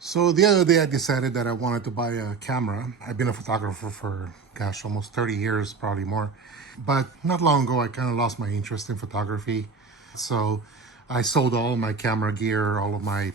So the other day I decided that I wanted to buy a camera. I've been a photographer for, gosh, almost 30 years, probably more. But not long ago, I kind of lost my interest in photography. So I sold all my camera gear, all of my,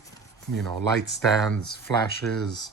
light stands, flashes,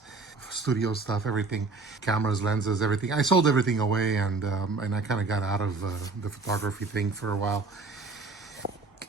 studio stuff, everything, cameras, lenses, everything. I sold everything away, and I kind of got out of the photography thing for a while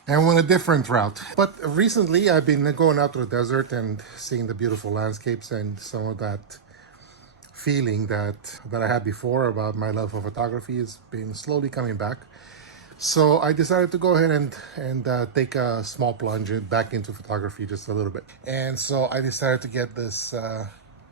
and went a different route. But recently, I've been going out to the desert and seeing the beautiful landscapes and some of that feeling that I had before about my love for photography has been slowly coming back. So I decided to go ahead and take a small plunge back into photography just a little bit. And so I decided to get this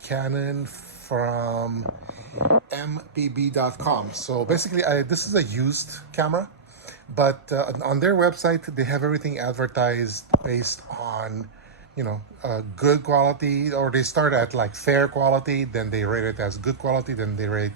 Canon from MPB.com. So basically, this is a used camera, but on their website they have everything advertised based on good quality, or they start at like fair quality, then they rate it as good quality, then they rate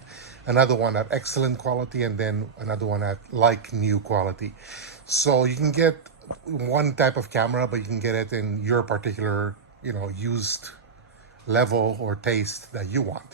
another one at excellent quality, and then another one at like new quality. So you can get one type of camera, but you can get it in your particular used level or taste that you want.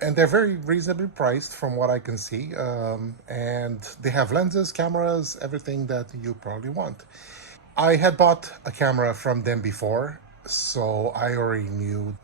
And they're very reasonably priced from what I can see. And they have lenses, cameras, everything that you probably want. I had bought a camera from them before, so I already knew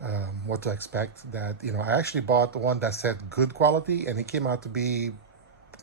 what to expect. That, I actually bought one that said good quality, and it came out to be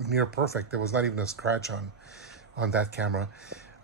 near perfect. There was not even a scratch on that camera.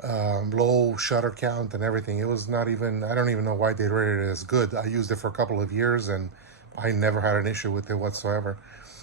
Low shutter count and everything. It was not even, I don't even know why they rated it as good. I used it for a couple of years and I never had an issue with it whatsoever.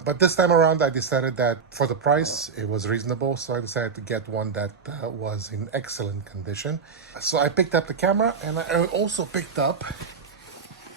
But this time around, I decided that for the price, it was reasonable. So I decided to get one that was in excellent condition. So I picked up the camera, and I also picked up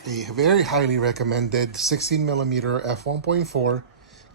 a very highly recommended 16mm f1.4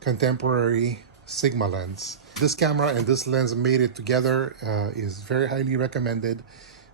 contemporary Sigma lens. This camera and this lens made it together is very highly recommended.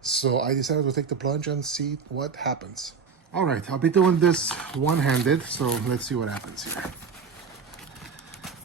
So I decided to take the plunge and see what happens. All right, I'll be doing this one-handed, so let's see what happens here.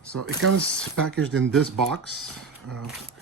So it comes packaged in this box,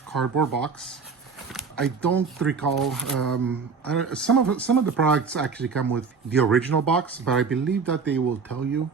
cardboard box. I don't recall, some of the products actually come with the original box, but I believe that they will tell you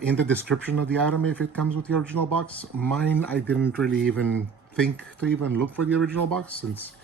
in the description of the item if it comes with the original box. Mine, I didn't really even think to even look for the original box, since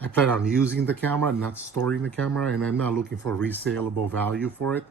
I plan on using the camera and not storing the camera, and I'm not looking for resaleable value for it.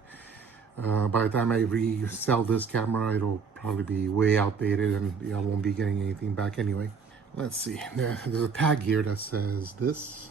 By the time I resell this camera, it'll probably be way outdated, and I won't be getting anything back anyway. Let's see, there's a tag here that says this: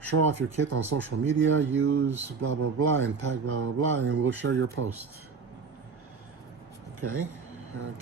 show off your kit on social media, use blah blah blah and tag blah blah blah, and we'll share your post. Okay,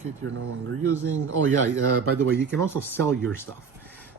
kit you're no longer using. Oh yeah, by the way, you can also sell your stuff.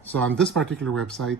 So on this particular website,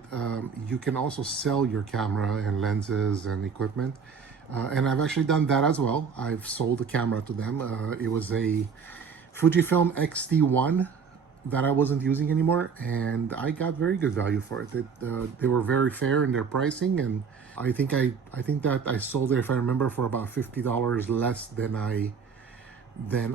you can also sell your camera and lenses and equipment. And I've actually done that as well. I've sold a camera to them. It was a Fujifilm X-T1 that I wasn't using anymore, and I got very good value for it. They were very fair in their pricing, and I think that I sold it, if I remember, for about $50 less than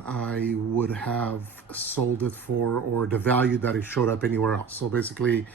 I would have sold it for, or the value that it showed up anywhere else. So basically,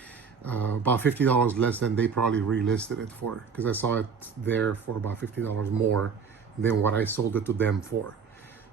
about $50 less than they probably relisted it for, because I saw it there for about $50 more than what I sold it to them for.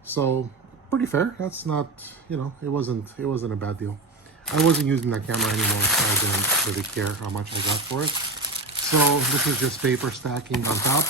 So pretty fair. That's not, it wasn't a bad deal. I wasn't using that camera anymore, so I didn't really care how much I got for it. So this is just paper stacking on top.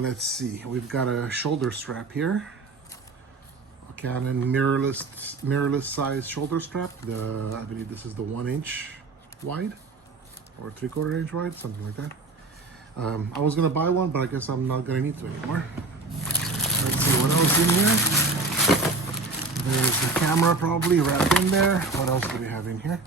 Let's see, we've got a shoulder strap here, a Canon mirrorless size shoulder strap. I believe this is the 1 inch wide or 3/4 inch wide, something like that. I was gonna buy one, but I guess I'm not gonna need to anymore. Let's see what else in here. There's the camera probably wrapped in there. What else do we have in here?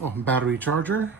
Oh, battery charger,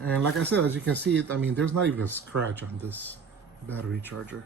and like I said, as you can see, there's not even a scratch on this battery charger.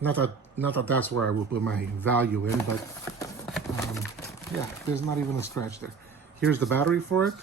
Not that that's where I will put my value in, but yeah, there's not even a scratch there. Here's the battery for it.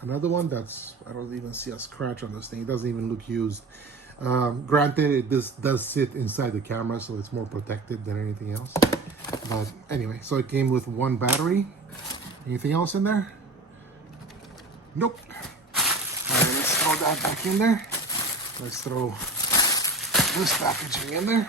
Another one I don't even see a scratch on this thing. It doesn't even look used. Granted, this does sit inside the camera, so it's more protected than anything else. But anyway, so it came with one battery. Anything else in there? Nope. All right, let's throw that back in there. Let's throw this packaging in there.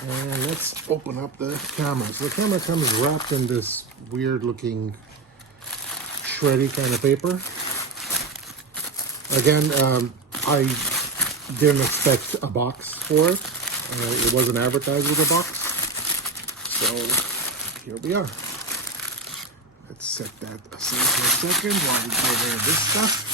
And let's open up the camera. So the camera comes wrapped in this weird looking shreddy kind of paper. Again, I didn't expect a box for it. It wasn't advertised with a box. So here we are. Let's set that aside for a second while we get rid of this stuff.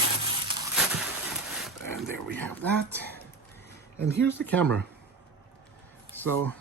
And there we have that. And here's the camera. So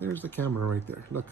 there's the camera right there. Look,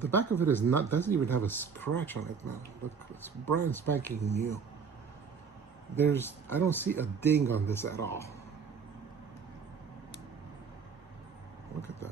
the back of it doesn't even have a scratch on it now. Look, it's brand spanking new. I don't see a ding on this at all. Look at that.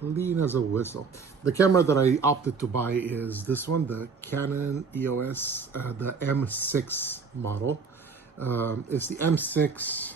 Clean as a whistle. The camera that I opted to buy is this one, the Canon EOS, the M6 model. It's the M6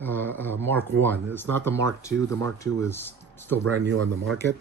Mark 1. It's not the Mark 2. The Mark 2 is still brand new on the market.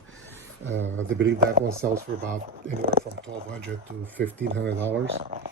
They believe that one sells for about anywhere from $1,200 to $1,500.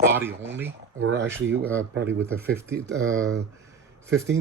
Body only, or actually probably with a 15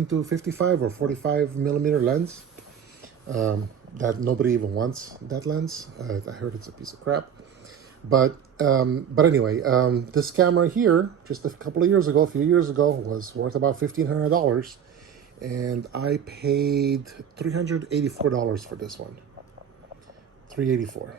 to 55 or 45 millimeter lens. That nobody even wants that lens. I heard it's a piece of crap. But anyway, this camera here, just a few years ago, was worth about $1,500, and I paid $384 for this one. $384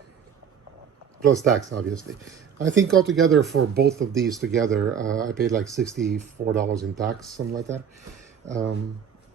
plus tax, obviously. I think altogether for both of these together, I paid like $64 in tax, something like that.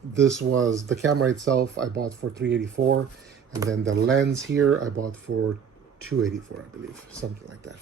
This was the camera itself I bought for $384, and then the lens here I bought for $284, I believe, something like that.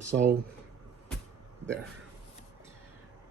So there.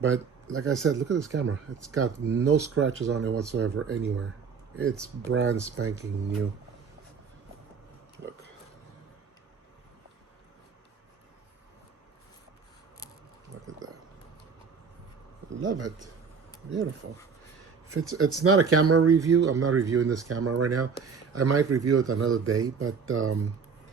But like I said, look at this camera. It's got no scratches on it whatsoever anywhere. It's brand spanking new. Look. Look at that. Love it. Beautiful. It's not a camera review. I'm not reviewing this camera right now. I might review it another day, but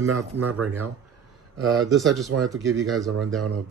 not right now. This I just wanted to give you guys a rundown of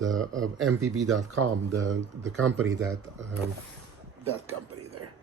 MPB.com, the company that company there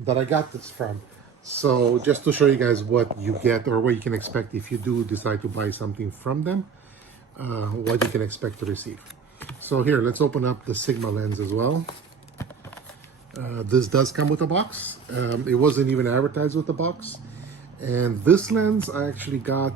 that I got this from. So just to show you guys what you get or what you can expect if you do decide to buy something from them, what you can expect to receive. So here, let's open up the Sigma lens as well. This does come with a box. It wasn't even advertised with the box. And this lens I actually got,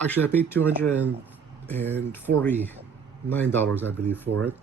actually I paid $249, I believe, for it.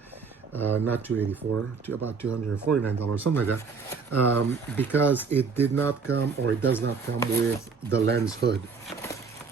Not $284, about $249, something like that. Because it did not come, or it does not come with the lens hood.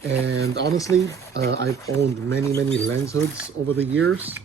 And honestly, I've owned many lens hoods over the years,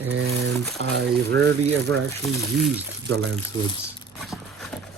and I rarely ever actually used the lens hoods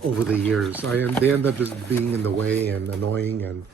over the years. They end up just being in the way and annoying, and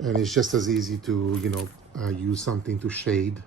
it's just as easy to use something to shade.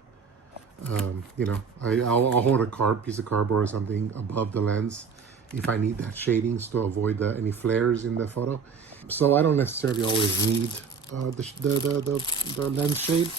I'll hold a piece of cardboard or something above the lens if I need that shadings to avoid any flares in the photo. So I don't necessarily always need the lens shade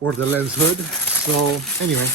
or the lens hood. So anyway,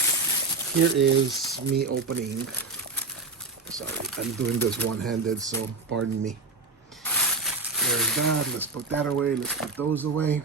here is me opening. Sorry, I'm doing this one-handed, so pardon me. There's that. Let's put that away. Let's put those away.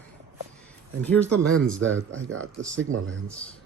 And here's the lens that I got, the Sigma lens.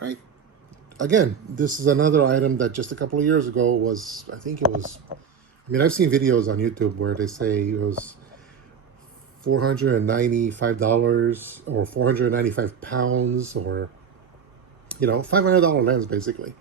Right. Again, this is another item that just a couple of years ago was, I mean, I've seen videos on YouTube where they say it was $495 or 495 pounds or, $500 lens basically.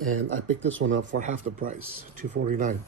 And I picked this one up for half the price, $249.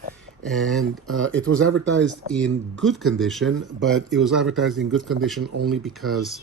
And it was advertised in good condition, but it was advertised in good condition only because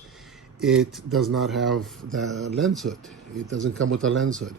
it does not have the lens hood. It doesn't come with a lens hood.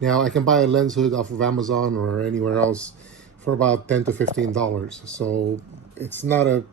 Now, I can buy a lens hood off of Amazon or anywhere else for about $10 to $15. So it's not a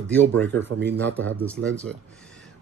deal breaker for me not to have this lens hood.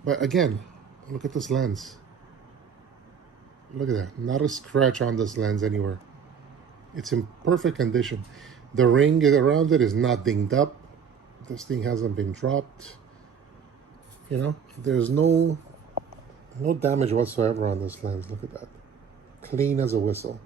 But again, look at this lens. Look at that. Not a scratch on this lens anywhere. It's in perfect condition. The ring around it is not dinged up. This thing hasn't been dropped. You know, there's no damage whatsoever on this lens. Look at that. Clean as a whistle.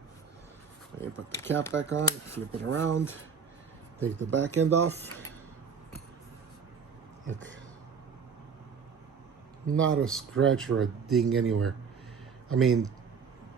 You put the cap back on, flip it around, take the back end off. Look. Not a scratch or a ding anywhere. I mean,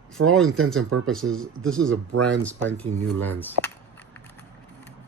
for all intents and purposes, this is a brand spanking new lens.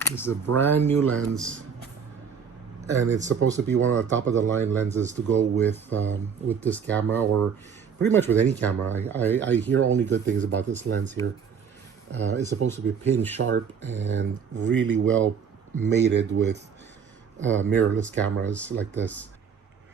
This is a brand new lens, and it's supposed to be one of the top of the line lenses to go with this camera, or pretty much with any camera. I hear only good things about this lens here. It's supposed to be pin sharp and really well mated with mirrorless cameras like this.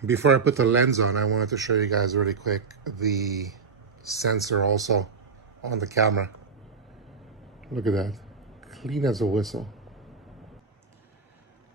Before I put the lens on, I wanted to show you guys really quick the sensor also on the camera. Look at that, clean as a whistle.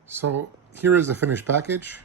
So here is the finished package.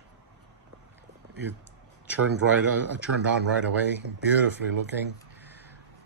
It turned on right away, beautifully looking.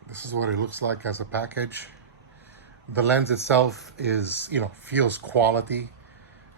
This is what it looks like as a package. The lens itself is, feels quality.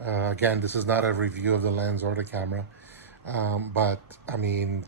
Again, this is not a review of the lens or the camera. But I mean,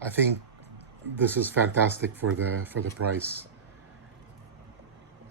I think this is fantastic for the price.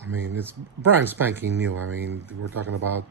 I mean, it's brand spanking new. I mean, we're talking about,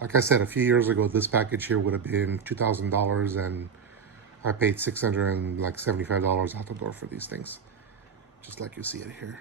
like I said, a few years ago, this package here would have been $2,000, and I paid $675 out the door for these things, just like you see it here,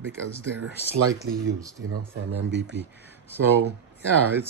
because they're slightly used, from MPB. So yeah,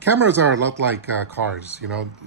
cameras are a lot like cars.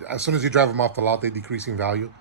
As soon as you drive them off the lot, they decrease in value,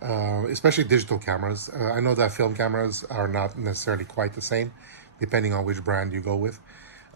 especially digital cameras. I know that film cameras are not necessarily quite the same, depending on which brand you go with.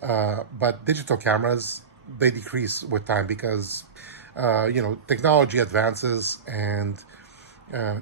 But digital cameras, they decrease with time because, technology advances, and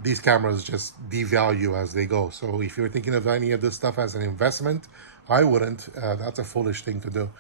these cameras just devalue as they go. So if you're thinking of any of this stuff as an investment, I wouldn't. That's a foolish thing to do.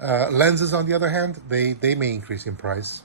Lenses, on the other hand, they may increase in price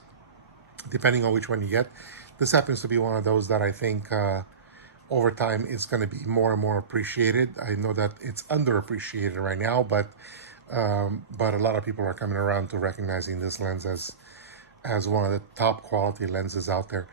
depending on which one you get. This happens to be one of those that I think over time it's going to be more and more appreciated. I know that it's underappreciated right now, but a lot of people are coming around to recognizing this lens as one of the top quality lenses out there.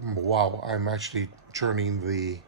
Wow, I'm actually turning the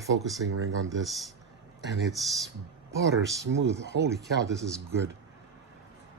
focusing ring on this, and it's butter smooth. Holy cow, this is good.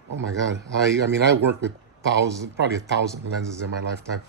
Oh my God. I mean, I work with probably 1,000 lenses in my lifetime.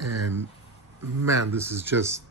And man, this is just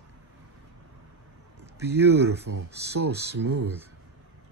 beautiful. So smooth.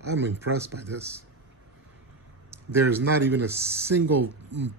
I'm impressed by this. There's not even a single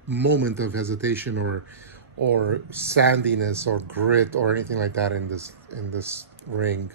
moment of hesitation or sandiness or grit or anything like that in this ring.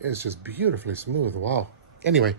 It's just beautifully smooth. Wow. Anyway,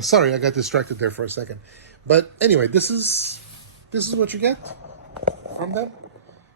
sorry, I got distracted there for a second. But anyway, this is what you get from them.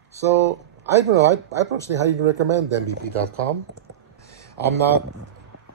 So I don't know. I personally highly recommend MPB.com. I'm not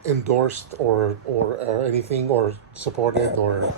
endorsed or anything or supported or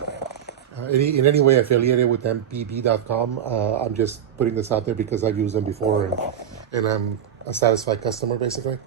in any way affiliated with MPB.com. I'm just putting this out there because I've used them before, and I'm a satisfied customer basically.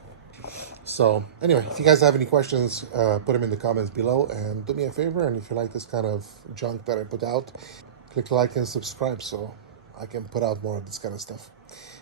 So anyway, if you guys have any questions, put them in the comments below, and do me a favor, and if you like this kind of junk that I put out, click like and subscribe so I can put out more of this kind of stuff.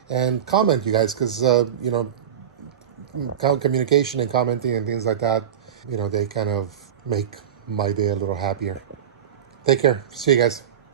And comment, you guys, because communication and commenting and things like that, they kind of make my day a little happier. Take care. See you guys.